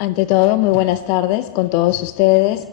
Ante todo, muy buenas tardes con todos ustedes.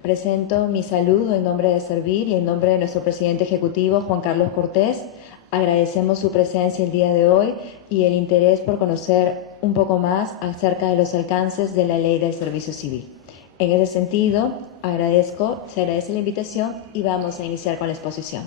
Presento mi saludo en nombre de Servir y en nombre de nuestro presidente ejecutivo, Juan Carlos Cortés. Agradecemos su presencia el día de hoy y el interés por conocer un poco más acerca de los alcances de la Ley del Servicio Civil. En ese sentido, se agradece la invitación y vamos a iniciar con la exposición.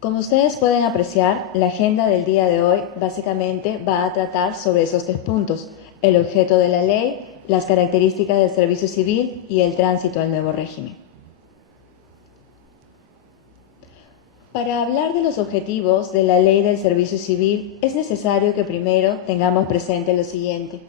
Como ustedes pueden apreciar, la agenda del día de hoy básicamente va a tratar sobre esos 3 puntos: el objeto de la ley, las características del servicio civil y el tránsito al nuevo régimen. Para hablar de los objetivos de la ley del servicio civil, es necesario que primero tengamos presente lo siguiente: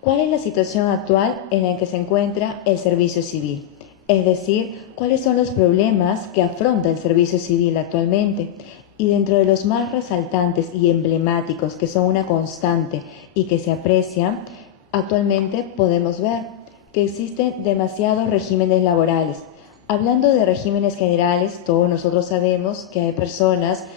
¿cuál es la situación actual en la que se encuentra el servicio civil? Es decir, cuáles son los problemas que afronta el servicio civil actualmente. Y dentro de los más resaltantes y emblemáticos, que son una constante y que se aprecian, actualmente podemos ver que existen demasiados regímenes laborales. Hablando de regímenes generales, todos nosotros sabemos que hay personas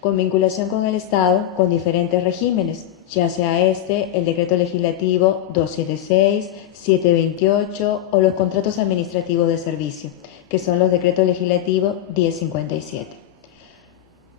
con vinculación con el Estado con diferentes regímenes, ya sea el decreto legislativo 276, 728 o los contratos administrativos de servicio, que son los decretos legislativos 1057.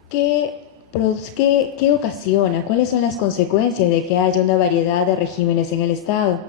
¿Qué ocasiona? ¿Cuáles son las consecuencias de que haya una variedad de regímenes en el Estado?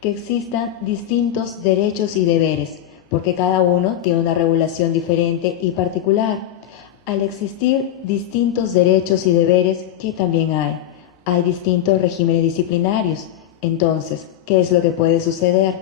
Que existan distintos derechos y deberes, porque cada uno tiene una regulación diferente y particular. Al existir distintos derechos y deberes, ¿qué también hay? Hay distintos regímenes disciplinarios. Entonces, ¿qué es lo que puede suceder?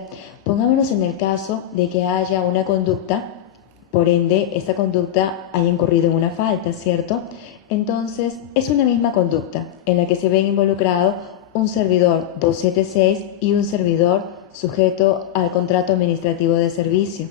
Pongámonos en el caso de que haya una conducta, por ende, esta conducta haya incurrido en una falta, ¿cierto? Entonces, es una misma conducta en la que se ven involucrados un servidor 276 y un servidor sujeto al contrato administrativo de servicio.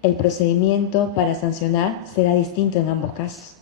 El procedimiento para sancionar será distinto en ambos casos.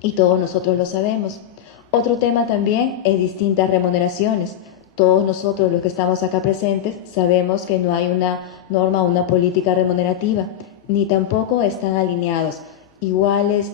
Y todos nosotros lo sabemos. Otro tema también es distintas remuneraciones. Todos nosotros los que estamos acá presentes sabemos que no hay una norma o una política remunerativa, ni tampoco están alineados iguales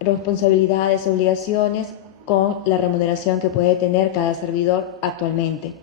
responsabilidades, obligaciones con la remuneración que puede tener cada servidor actualmente.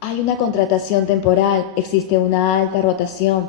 Hay una contratación temporal, existe una alta rotación,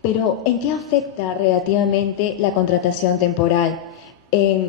pero ¿en qué afecta relativamente la contratación temporal?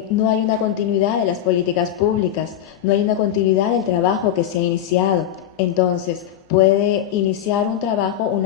No hay una continuidad de las políticas públicas, no hay una continuidad del trabajo que se ha iniciado. Entonces, puede iniciar un trabajo un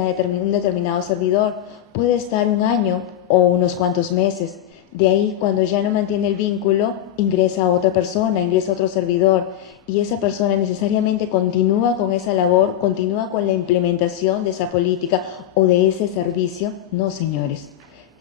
determinado servidor, puede estar un año o unos cuantos meses. De ahí, cuando ya no mantiene el vínculo, ingresa a otra persona, ingresa a otro servidor, y esa persona necesariamente continúa con esa labor, continúa con la implementación de esa política o de ese servicio. No, señores.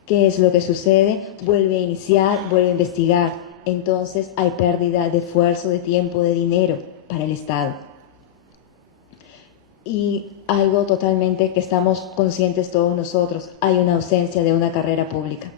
¿Qué es lo que sucede? Vuelve a iniciar, vuelve a investigar. Entonces hay pérdida de esfuerzo, de tiempo, de dinero para el Estado. Y algo totalmente que estamos conscientes todos nosotros: hay una ausencia de una carrera pública.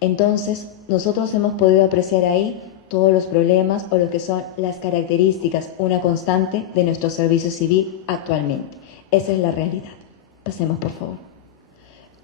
Entonces, nosotros hemos podido apreciar ahí todos los problemas o lo que son las características, una constante de nuestro servicio civil actualmente. Esa es la realidad. Pasemos, por favor.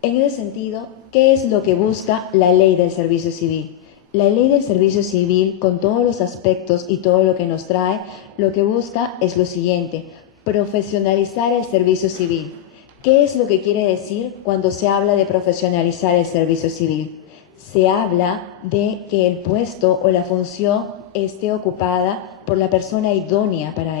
En ese sentido, ¿qué es lo que busca la ley del servicio civil? La ley del servicio civil, con todos los aspectos y todo lo que nos trae, lo que busca es lo siguiente: profesionalizar el servicio civil. ¿Qué es lo que quiere decir cuando se habla de profesionalizar el servicio civil? Se habla de que el puesto o la función esté ocupada por la persona idónea para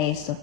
eso.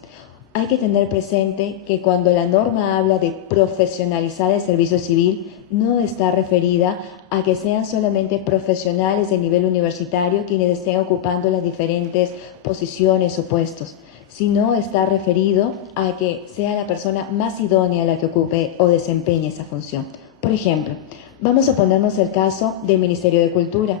Hay que tener presente que cuando la norma habla de profesionalizar el servicio civil, no está referida a que sean solamente profesionales de nivel universitario quienes estén ocupando las diferentes posiciones o puestos, sino está referido a que sea la persona más idónea la que ocupe o desempeñe esa función. Por ejemplo, vamos a ponernos el caso del Ministerio de Cultura.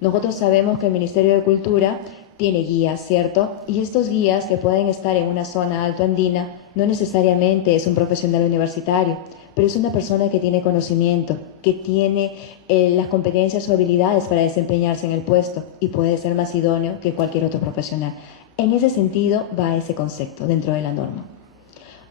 Nosotros sabemos que el Ministerio de Cultura tiene guías, ¿cierto? Y estos guías que pueden estar en una zona altoandina no necesariamente es un profesional universitario, pero es una persona que tiene conocimiento, que tiene las competencias o habilidades para desempeñarse en el puesto y puede ser más idóneo que cualquier otro profesional. En ese sentido va ese concepto dentro de la norma.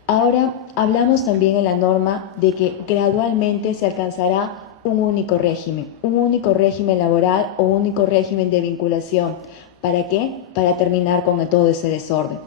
Ahora hablamos también en la norma de que gradualmente se alcanzará un único régimen laboral o único régimen de vinculación. ¿Para qué? Para terminar con todo ese desorden.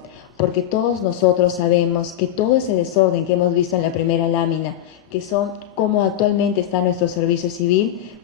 porque todos nosotros sabemos que todo ese desorden que hemos visto en la primera lámina, que son cómo actualmente está nuestro servicio civil,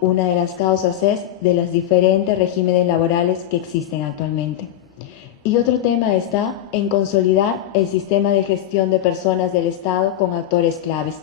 una de las causas es de los diferentes regímenes laborales que existen actualmente. Y otro tema está en consolidar el sistema de gestión de personas del Estado con actores claves.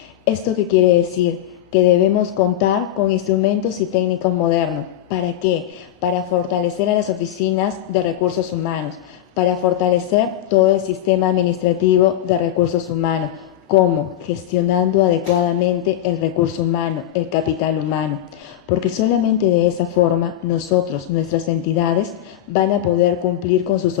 ¿Esto qué quiere decir? Que debemos contar con instrumentos y técnicos modernos. ¿Para qué? Para fortalecer a las oficinas de recursos humanos, para fortalecer todo el sistema administrativo de recursos humanos. ¿Cómo? Gestionando adecuadamente el recurso humano, el capital humano. Porque solamente de esa forma nosotros, nuestras entidades, van a poder cumplir con sus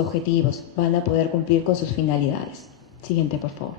objetivos, van a poder cumplir con sus finalidades. Siguiente, por favor.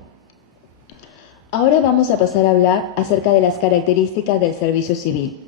Ahora vamos a pasar a hablar acerca de las características del servicio civil.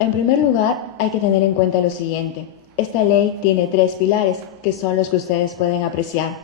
En primer lugar, hay que tener en cuenta lo siguiente. Esta ley tiene 3 pilares, que son los que ustedes pueden apreciar.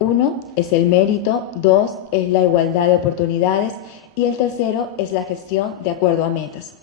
1 es el mérito, 2 es la igualdad de oportunidades y el tercero es la gestión de acuerdo a metas.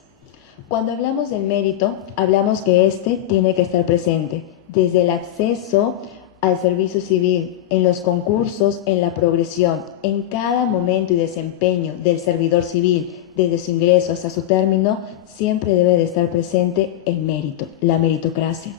Cuando hablamos del mérito, hablamos que este tiene que estar presente desde el acceso al servicio civil, en los concursos, en la progresión, en cada momento y desempeño del servidor civil, desde su ingreso hasta su término, siempre debe de estar presente el mérito, la meritocracia.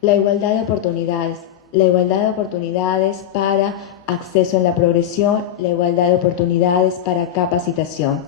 La igualdad de oportunidades. La igualdad de oportunidades para acceso en la progresión, la igualdad de oportunidades para capacitación.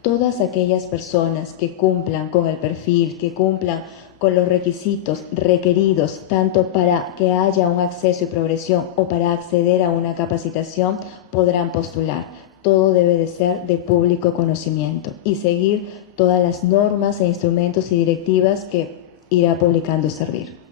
Todas aquellas personas que cumplan con el perfil, que cumplan con los requisitos requeridos, tanto para que haya un acceso y progresión o para acceder a una capacitación, podrán postular. Todo debe de ser de público conocimiento y seguir todas las normas e instrumentos y directivas que irá publicando Servir.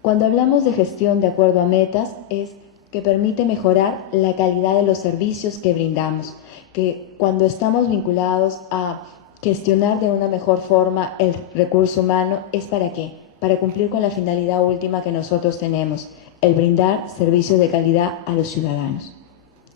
Cuando hablamos de gestión de acuerdo a metas, es que permite mejorar la calidad de los servicios que brindamos, que cuando estamos vinculados a gestionar de una mejor forma el recurso humano, ¿es para qué? Para cumplir con la finalidad última que nosotros tenemos, el brindar servicios de calidad a los ciudadanos,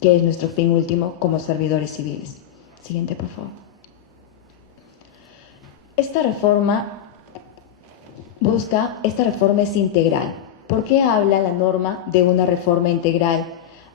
que es nuestro fin último como servidores civiles. Siguiente, por favor. Esta reforma es integral. ¿Por qué habla la norma de una reforma integral?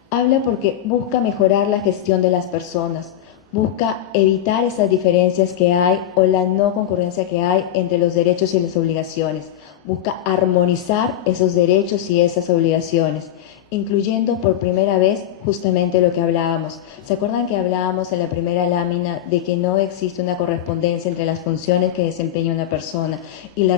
Habla porque busca mejorar la gestión de las personas, busca evitar esas diferencias que hay o la no concurrencia que hay entre los derechos y las obligaciones, busca armonizar esos derechos y esas obligaciones, incluyendo por primera vez justamente lo que hablábamos. ¿Se acuerdan que hablábamos en la primera lámina de que no existe una correspondencia entre las funciones que desempeña una persona y la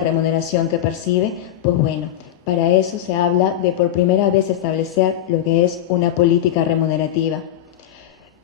remuneración que percibe? Pues bueno, para eso se habla de por primera vez establecer lo que es una política remunerativa.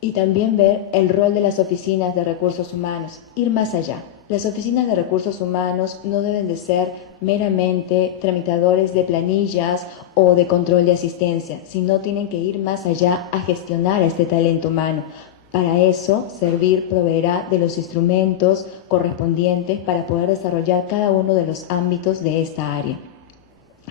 Y también ver el rol de las oficinas de recursos humanos, ir más allá. Las oficinas de recursos humanos no deben de ser meramente tramitadores de planillas o de control de asistencia, sino tienen que ir más allá a gestionar a este talento humano. Para eso, Servir proveerá de los instrumentos correspondientes para poder desarrollar cada uno de los ámbitos de esta área.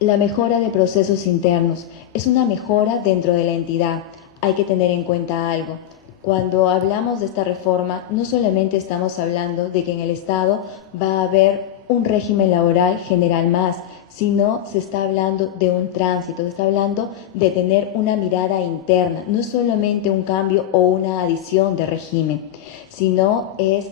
La mejora de procesos internos es una mejora dentro de la entidad. Hay que tener en cuenta algo. Cuando hablamos de esta reforma, no solamente estamos hablando de que en el Estado va a haber un régimen laboral general más, sino se está hablando de un tránsito, se está hablando de tener una mirada interna, no es solamente un cambio o una adición de régimen, sino es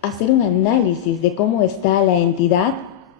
hacer un análisis de cómo está la entidad,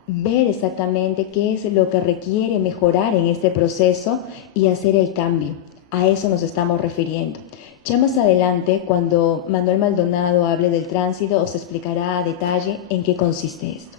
ver exactamente qué es lo que requiere mejorar en este proceso y hacer el cambio. A eso nos estamos refiriendo. Ya más adelante, cuando Manuel Maldonado hable del tránsito, os explicará a detalle en qué consiste esto.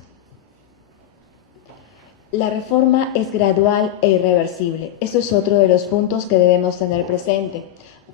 La reforma es gradual e irreversible. Esto es otro de los puntos que debemos tener presente.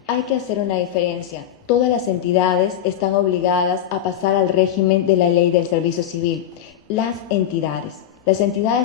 Hay que hacer una diferencia. Todas las entidades están obligadas a pasar al régimen de la ley del servicio civil. Las entidades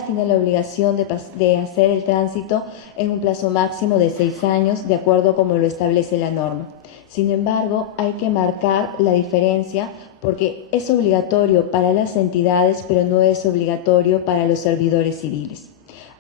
tienen la obligación de hacer el tránsito en un plazo máximo de 6 años, de acuerdo a como lo establece la norma. Sin embargo, hay que marcar la diferencia porque es obligatorio para las entidades, pero no es obligatorio para los servidores civiles.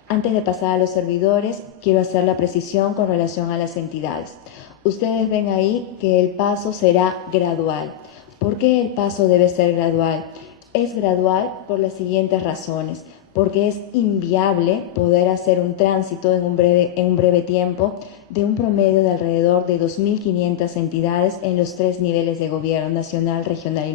Antes de pasar a los servidores, quiero hacer la precisión con relación a las entidades. Ustedes ven ahí que el paso será gradual. ¿Por qué el paso debe ser gradual? Es gradual por las siguientes razones. porque es inviable poder hacer un tránsito en un breve tiempo de un promedio de alrededor de 2.500 entidades en los 3 niveles de gobierno, nacional, regional y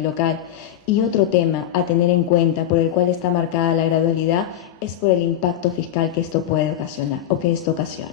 local. Y otro tema a tener en cuenta por el cual está marcada la gradualidad es por el impacto fiscal que esto puede ocasionar o que esto ocasiona.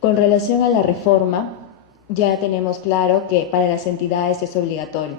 Con relación a la reforma, ya tenemos claro que para las entidades es obligatorio,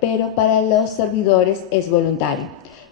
pero para los servidores es voluntario.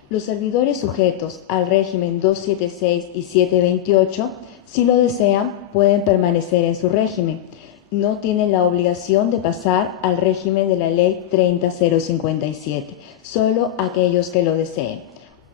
Los servidores sujetos al régimen 276 y 728, si lo desean, pueden permanecer en su régimen. No tienen la obligación de pasar al régimen de la Ley 30057, solo aquellos que lo deseen.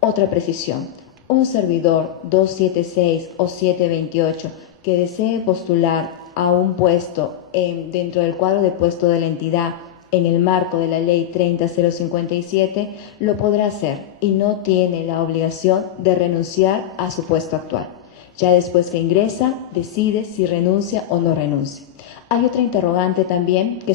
Otra precisión: un servidor 276 o 728 que desee postular a un puesto dentro del cuadro de puesto de la entidad en el marco de la Ley 30057, lo podrá hacer y no tiene la obligación de renunciar a su puesto actual. Ya después que ingresa, decide si renuncia o no renuncia. Hay otra interrogante también que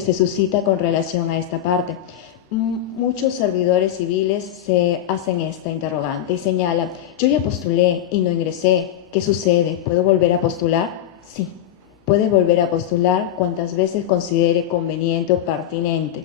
se suscita con relación a esta parte. Muchos servidores civiles se hacen esta interrogante y señalan: yo ya postulé y no ingresé, ¿qué sucede? ¿Puedo volver a postular? Sí, puede volver a postular cuantas veces considere conveniente o pertinente.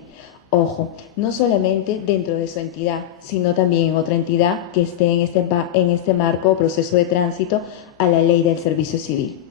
Ojo, no solamente dentro de su entidad, sino también en otra entidad que esté en este marco o proceso de tránsito a la ley del servicio civil.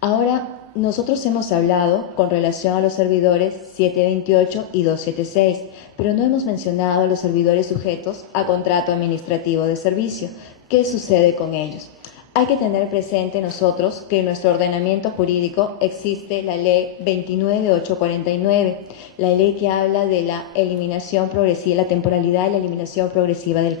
Ahora, nosotros hemos hablado con relación a los servidores 728 y 276, pero no hemos mencionado a los servidores sujetos a contrato administrativo de servicio. ¿Qué sucede con ellos? Hay que tener presente nosotros que en nuestro ordenamiento jurídico existe la ley 29849, la ley que habla de la eliminación progresiva, la temporalidad y la eliminación progresiva del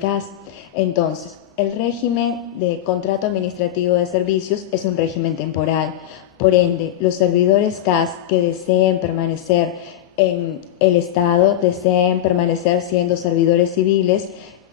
CAS. Entonces, el régimen de contrato administrativo de servicios es un régimen temporal. Por ende, los servidores CAS que deseen permanecer en el Estado, deseen permanecer siendo servidores civiles,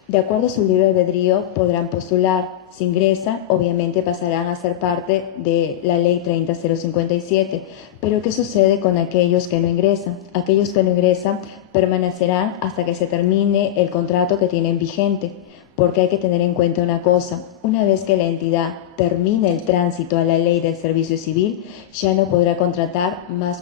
de acuerdo a su libre albedrío podrán postular. Si ingresan, obviamente pasarán a ser parte de la Ley 30057. Pero ¿qué sucede con aquellos que no ingresan? Aquellos que no ingresan permanecerán hasta que se termine el contrato que tienen vigente. Porque hay que tener en cuenta una cosa: una vez que la entidad termine el tránsito a la ley del servicio civil, ya no podrá contratar más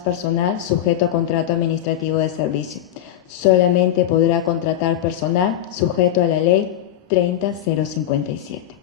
personal sujeto a contrato administrativo de servicio. Solamente podrá contratar personal sujeto a la ley 30057.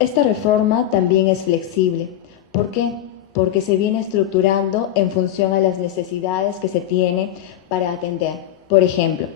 Esta reforma también es flexible. ¿Por qué? Porque se viene estructurando en función a las necesidades que se tiene para atender. Por ejemplo,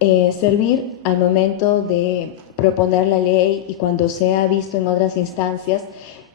servir al momento de proponer la ley y cuando se ha visto en otras instancias,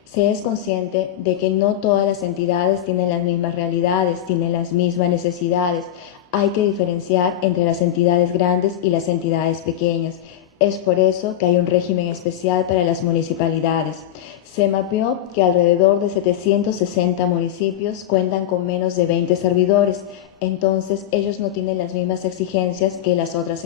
se es consciente de que no todas las entidades tienen las mismas realidades, tienen las mismas necesidades. Hay que diferenciar entre las entidades grandes y las entidades pequeñas. Es por eso que hay un régimen especial para las municipalidades. Se mapeó que alrededor de 760 municipios cuentan con menos de 20 servidores. Entonces, ellos no tienen las mismas exigencias que las otras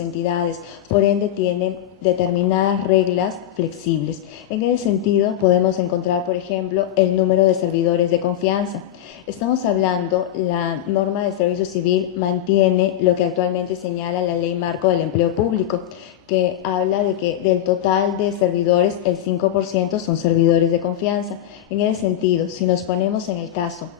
entidades, por ende tienen determinadas reglas flexibles. En ese sentido, podemos encontrar, por ejemplo, el número de servidores de confianza. Estamos hablando, la norma de servicio civil mantiene lo que actualmente señala la Ley Marco del Empleo Público, que habla de que del total de servidores, el 5% son servidores de confianza. En ese sentido, si nos ponemos en el caso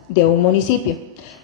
de un municipio,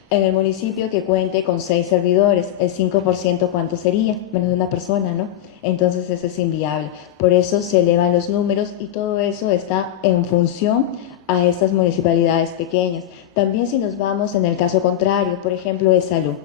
en el municipio que cuente con 6 servidores, el 5% ¿cuánto sería? Menos de una persona, ¿no? Entonces eso es inviable. Por eso se elevan los números y todo eso está en función a estas municipalidades pequeñas. También si nos vamos en el caso contrario, por ejemplo, ESalud.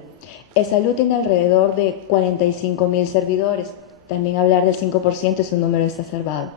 ESalud tiene alrededor de 45.000 servidores. También hablar del 5% es un número exacerbado.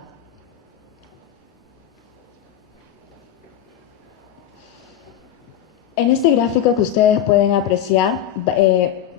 En este gráfico que ustedes pueden apreciar,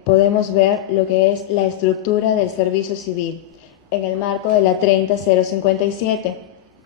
podemos ver lo que es la estructura del servicio civil en el marco de la 30057.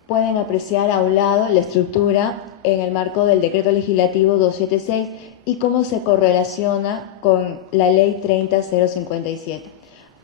Pueden apreciar a un lado la estructura en el marco del decreto legislativo 276 y cómo se correlaciona con la ley 30057.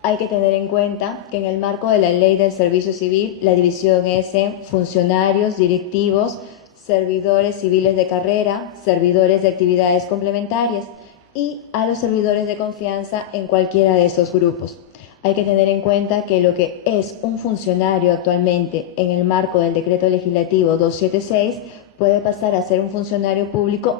Hay que tener en cuenta que en el marco de la ley del servicio civil, la división es en funcionarios, directivos, servidores civiles de carrera, servidores de actividades complementarias y a los servidores de confianza en cualquiera de esos grupos. Hay que tener en cuenta que lo que es un funcionario actualmente en el marco del Decreto Legislativo 276 puede pasar a ser un funcionario público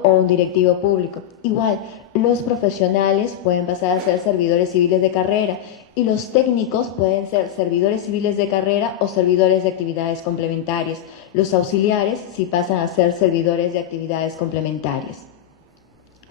o un directivo público. Igual, los profesionales pueden pasar a ser servidores civiles de carrera y los técnicos pueden ser servidores civiles de carrera o servidores de actividades complementarias. Los auxiliares sí pasan a ser servidores de actividades complementarias.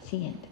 Siguiente.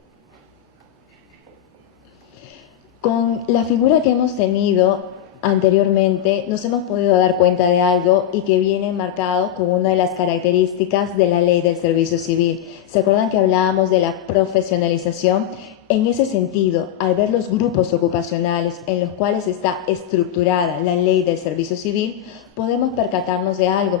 Con la figura que hemos tenido anteriormente, nos hemos podido dar cuenta de algo y que viene marcado con una de las características de la ley del servicio civil. ¿Se acuerdan que hablábamos de la profesionalización? En ese sentido, al ver los grupos ocupacionales en los cuales está estructurada la ley del servicio civil, podemos percatarnos de algo.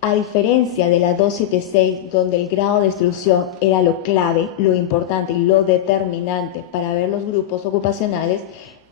A diferencia de la 276, donde el grado de instrucción era lo clave, lo importante y lo determinante para ver los grupos ocupacionales,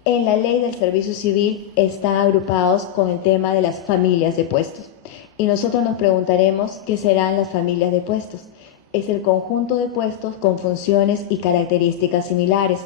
en la ley del servicio civil están agrupados con el tema de las familias de puestos. Y nosotros nos preguntaremos qué serán las familias de puestos. Es el conjunto de puestos con funciones y características similares.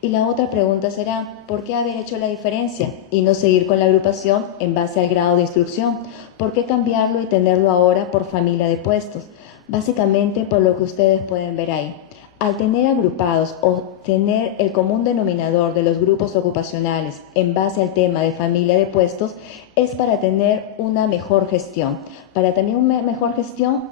Y la otra pregunta será, ¿por qué haber hecho la diferencia y no seguir con la agrupación en base al grado de instrucción? ¿Por qué cambiarlo y tenerlo ahora por familia de puestos? Básicamente por lo que ustedes pueden ver ahí. Al tener agrupados o tener el común denominador de los grupos ocupacionales en base al tema de familia de puestos, es para tener una mejor gestión. Para tener una mejor gestión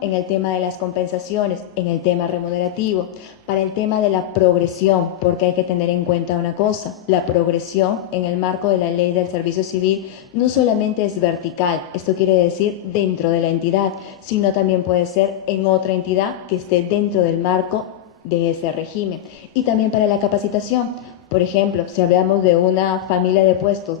en el tema de las compensaciones, en el tema remunerativo, para el tema de la progresión, porque hay que tener en cuenta una cosa, la progresión en el marco de la ley del servicio civil no solamente es vertical, esto quiere decir dentro de la entidad, sino también puede ser en otra entidad que esté dentro del marco de ese régimen. Y también para la capacitación. Por ejemplo, si hablamos de una familia de puestos,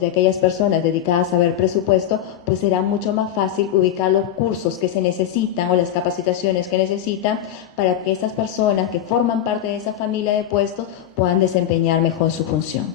de aquellas personas dedicadas a ver presupuesto, pues será mucho más fácil ubicar los cursos que se necesitan o las capacitaciones que necesitan para que estas personas que forman parte de esa familia de puestos puedan desempeñar mejor su función.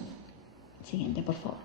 Siguiente, por favor.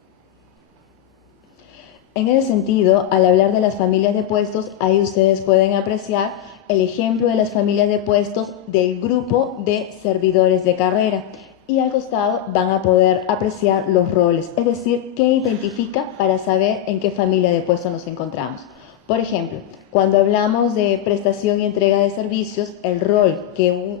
En ese sentido, al hablar de las familias de puestos, ahí ustedes pueden apreciar el ejemplo de las familias de puestos del grupo de servidores de carrera. Y al costado van a poder apreciar los roles, es decir, qué identifica para saber en qué familia de puestos nos encontramos. Por ejemplo, cuando hablamos de prestación y entrega de servicios, el rol que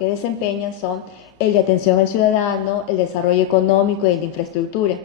desempeñan son el de atención al ciudadano, el desarrollo económico y el de infraestructura.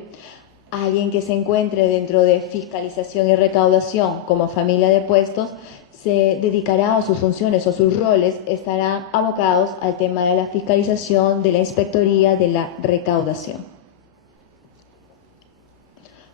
Alguien que se encuentre dentro de fiscalización y recaudación como familia de puestos se dedicará a sus funciones o sus roles estarán abocados al tema de la fiscalización, de la inspectoría, de la recaudación.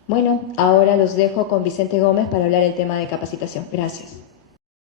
Bueno, ahora los dejo con Vicente Gómez para hablar del tema de capacitación. Gracias.